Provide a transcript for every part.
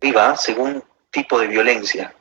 arriba según tipo de violencia.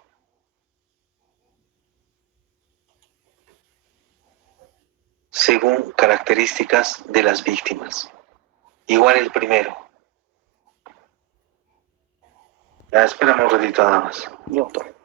Según características de las víctimas. Igual el primero. Ya, espérame un ratito nada más. Doctor.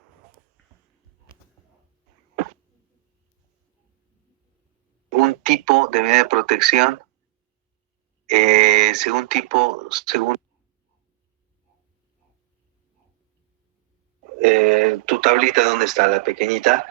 Un tipo de medida de protección, según tipo, según tu tablita, ¿dónde está la pequeñita?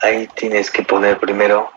Ahí tienes que poner primero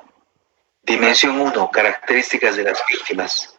dimensión 1, características de las víctimas.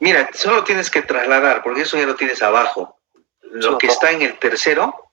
Mira, solo tienes que trasladar, porque eso ya lo tienes abajo. Lo que está en el tercero,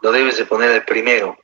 lo debes de poner el primero,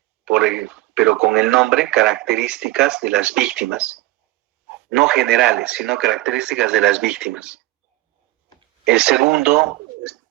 pero con el nombre, características de las víctimas. No generales, sino características de las víctimas. El segundo,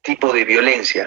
tipo de violencia.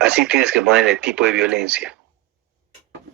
Así tienes que poner el tipo de violencia.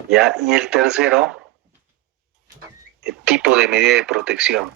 ¿Ya? Y el tercero, el tipo de medida de protección.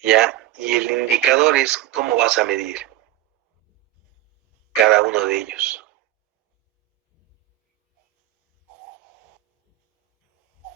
¿Ya? Y el indicador es cómo vas a medir cada uno de ellos.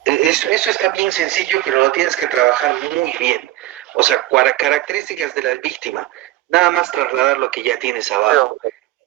Eso está bien sencillo, pero lo tienes que trabajar muy bien. O sea, características de la víctima, nada más trasladar lo que ya tienes abajo.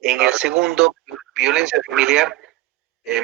En el segundo, violencia familiar,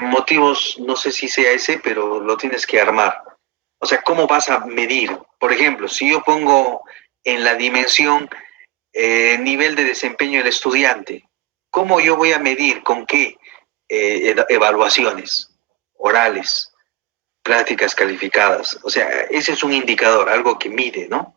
motivos, no sé si sea ese, pero lo tienes que armar. O sea, ¿cómo vas a medir? Por ejemplo, si yo pongo en la dimensión nivel de desempeño del estudiante, ¿cómo yo voy a medir? ¿Con qué evaluaciones orales? Prácticas calificadas. O sea, ese es un indicador, algo que mide, ¿no?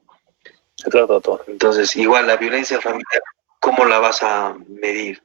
Claro, doctor. Entonces, igual la violencia familiar, ¿cómo la vas a medir?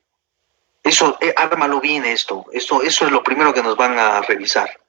Eso, ármalo bien eso es lo primero que nos van a revisar.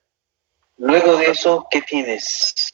Luego de eso, ¿qué tienes?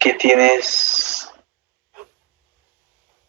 ¿Qué tienes?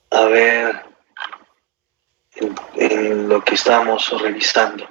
A ver, en lo que estamos revisando.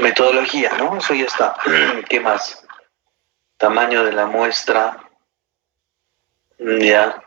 Metodología, ¿no? Eso ya está. ¿Qué más? Tamaño de la muestra. Ya.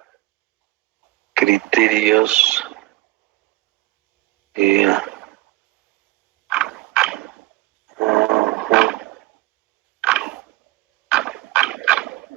Criterios. Ya.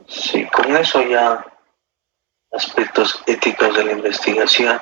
Sí, con eso ya aspectos éticos de la investigación.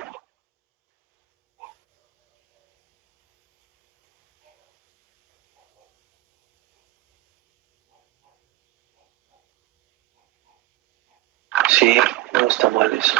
Sí, no está mal eso.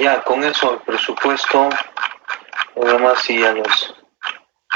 Ya, con eso el presupuesto, lo demás sí ya los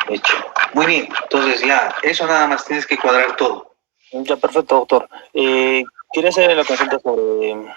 he hecho. Muy bien, entonces ya, eso nada más tienes que cuadrar todo. Ya, perfecto, doctor. Quería hacerle la consulta sobre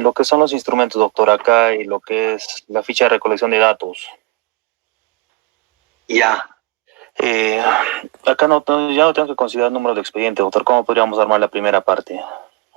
lo que son los instrumentos, doctor, acá y lo que es la ficha de recolección de datos. Ya. Eh, Acá ya no tengo que considerar número de expediente, doctor. ¿Cómo podríamos armar la primera parte?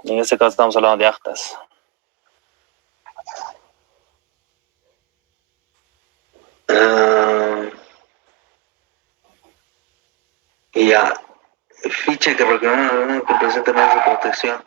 En este caso estamos hablando de actas. Ya, ficha que recomienda que presenta medidas de protección.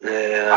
Eh,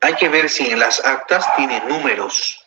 Hay que ver si en las actas tiene números.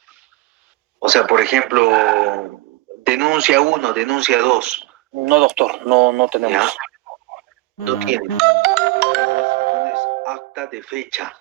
O sea, por ejemplo, denuncia 1, denuncia 2. No, doctor, no tenemos. ¿Ya? No tiene. Pones acta de fecha.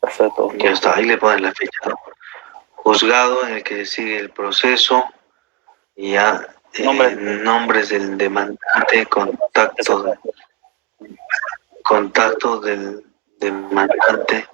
Perfecto, doctor. Ya está, ahí le pones la fecha, ¿no? Juzgado en el que sigue el proceso, y ya nombres del demandante, contacto del demandante,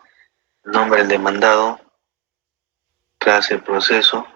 nombre del demandado, clase proceso.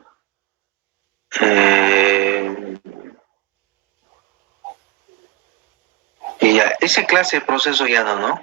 Y ya, ese clase de proceso ya no.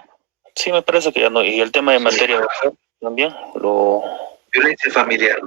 Sí, me parece que ya no. Y el tema de materia, doctor, también lo... Violencia familiar.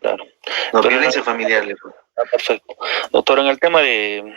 Claro. No, Pero, violencia familiar le fue. perfecto. Doctor, en el tema de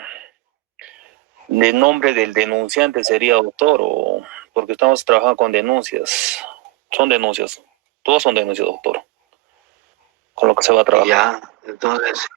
nombre del denunciante sería doctor o porque estamos trabajando con denuncias. Son denuncias. Todos son denuncias, doctor. con lo que se va a trabajar. Ya, entonces,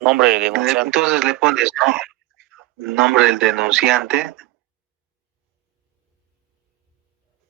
Nombre de denunciante. entonces le pones, ¿no? Nombre del denunciante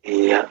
y ya.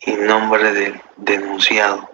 Y nombre del denunciado.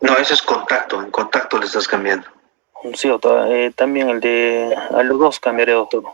No, eso es contacto, en contacto le estás cambiando. Sí, doctor. También el de... A los dos cambiaré, doctor.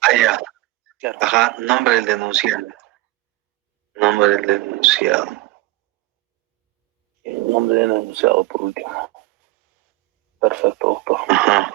Ah, ya. Claro. Ajá, nombre del denunciante. Nombre del denunciado. El nombre del denunciado por último. Perfecto, doctor. Ajá.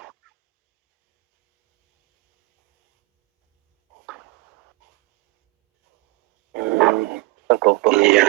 Perfecto, doctor. Y ya.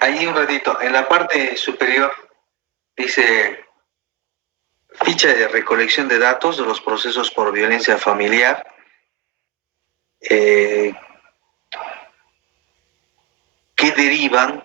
Ahí un ratito. En la parte superior dice ficha de recolección de datos de los procesos por violencia familiar. Que derivan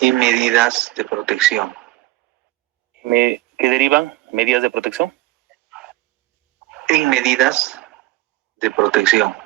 en medidas de protección. ¿Qué derivan? ¿Medidas de protección? En medidas de protección.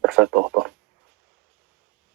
Perfecto, doctor.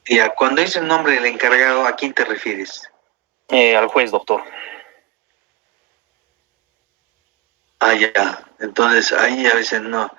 Ya, cuando dice el nombre del encargado, ¿a quién te refieres? Al juez, doctor. Ah, ya. Entonces, ahí a veces no.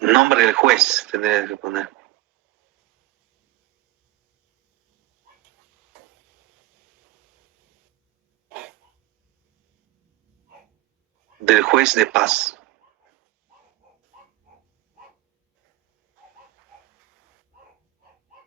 Nombre del juez tendría que poner. Del juez de paz.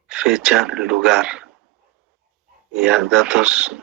Fecha, lugar. Ya, datos.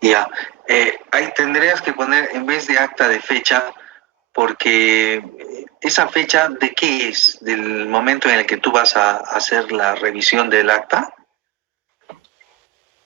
Ya. Ahí tendrías que poner, en vez de acta de fecha, porque esa fecha, ¿de qué es? ¿Del momento en el que tú vas a hacer la revisión del acta?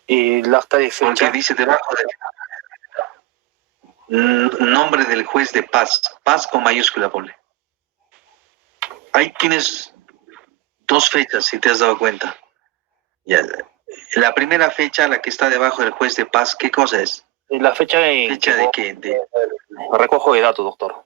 Y el acta de fecha. Porque dice debajo nombre del juez de paz. Paz con mayúscula, ponle. Ahí tienes dos fechas, si te has dado cuenta. Ya, la primera fecha, la que está debajo del juez de paz, ¿qué cosa es? La fecha en ¿Fecha de qué? recojo de datos, doctor.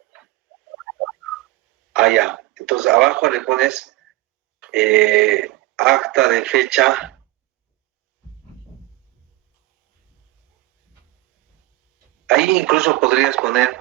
Ah, ya. Entonces abajo le pones acta de fecha. Ahí incluso podrías poner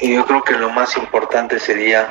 y yo creo que lo más importante sería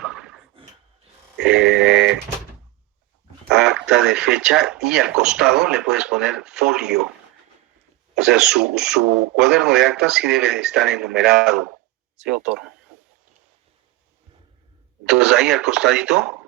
acta de fecha y al costado le puedes poner folio. O sea, su cuaderno de actas sí debe de estar enumerado. Sí, doctor. Entonces ahí al costadito,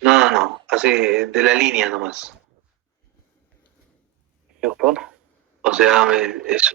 no, así de la línea nomás. Sí, doctor. O sea, es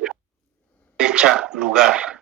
fecha, lugar,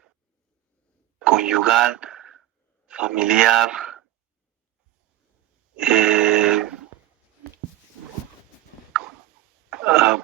conyugal, familiar,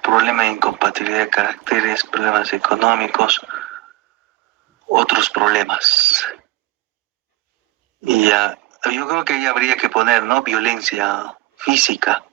problema de incompatibilidad de caracteres, problemas económicos, otros problemas. Y yo creo que ahí habría que poner, ¿no? Violencia física,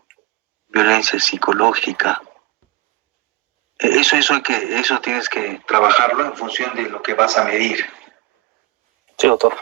violencia psicológica. Eso tienes que trabajarlo en función de lo que vas a medir. Sí, doctor.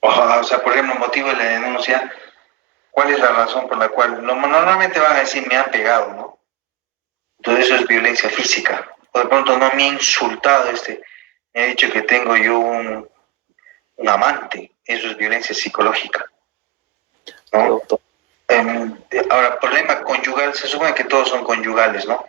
O sea, por ejemplo, motivo de la denuncia, ¿cuál es la razón por la cual? Normalmente van a decir me han pegado, ¿no? Entonces eso es violencia física. O de pronto no me ha insultado me ha dicho que tengo yo un amante, eso es violencia psicológica, ¿no? Sí, doctor. Ahora, problema conyugal, se supone que todos son conyugales, ¿no?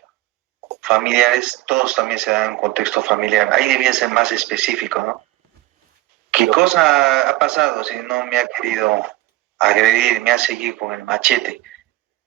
Familiares, todos también se dan en contexto familiar. Ahí debía ser más específico, ¿no? ¿Qué cosa ha pasado si no me ha querido agredir, me ha seguido con el machete,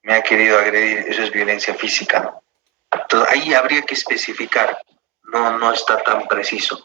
me ha querido agredir? Eso es violencia física, ¿no? Entonces ahí habría que especificar, no está tan preciso.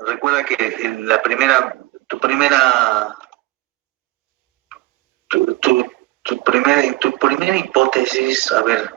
Recuerda que tu primera hipótesis, a ver,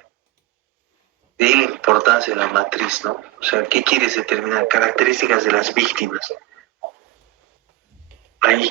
de la importancia de la matriz, ¿no? O sea, ¿qué quieres determinar? Características de las víctimas. Ahí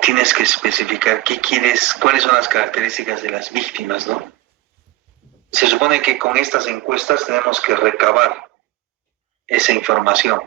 tienes que especificar cuáles son las características de las víctimas, ¿no? Se supone que con estas encuestas tenemos que recabar esa información.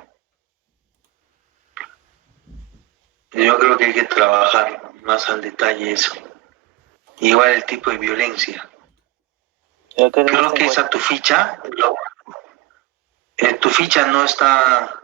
Yo creo que hay que trabajar más al detalle eso. Igual el tipo de violencia. Creo que esa tu ficha no está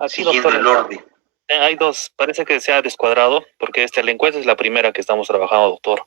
Aquí, siguiendo doctor, el orden. hay dos, parece que se ha descuadrado, porque la encuesta es la primera que estamos trabajando, doctor.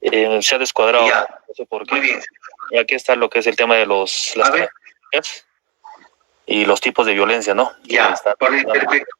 Se ha descuadrado, Ya, no sé por qué. muy bien. Y aquí está lo que es el tema de las características y los tipos de violencia, ¿no? Ya, perfecto.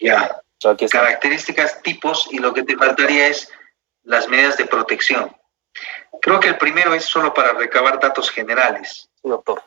Ya, Aquí está. características, tipos, y lo que te faltaría es las medidas de protección. Creo que el primero es solo para recabar datos generales. Sí, doctor.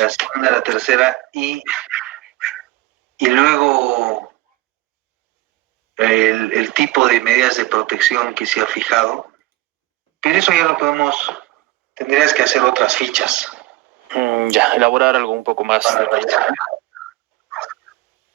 La segunda, la tercera, y luego el tipo de medidas de protección que se ha fijado. Pero eso ya tendrías que hacer otras fichas. Ya, elaborar algo un poco más detallado.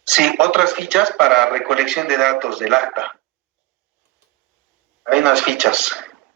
Sí, otras fichas para recolección de datos del acta. Hay unas fichas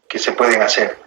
que se pueden hacer.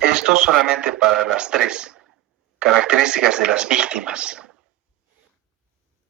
Esto solamente para las 3 características de las víctimas.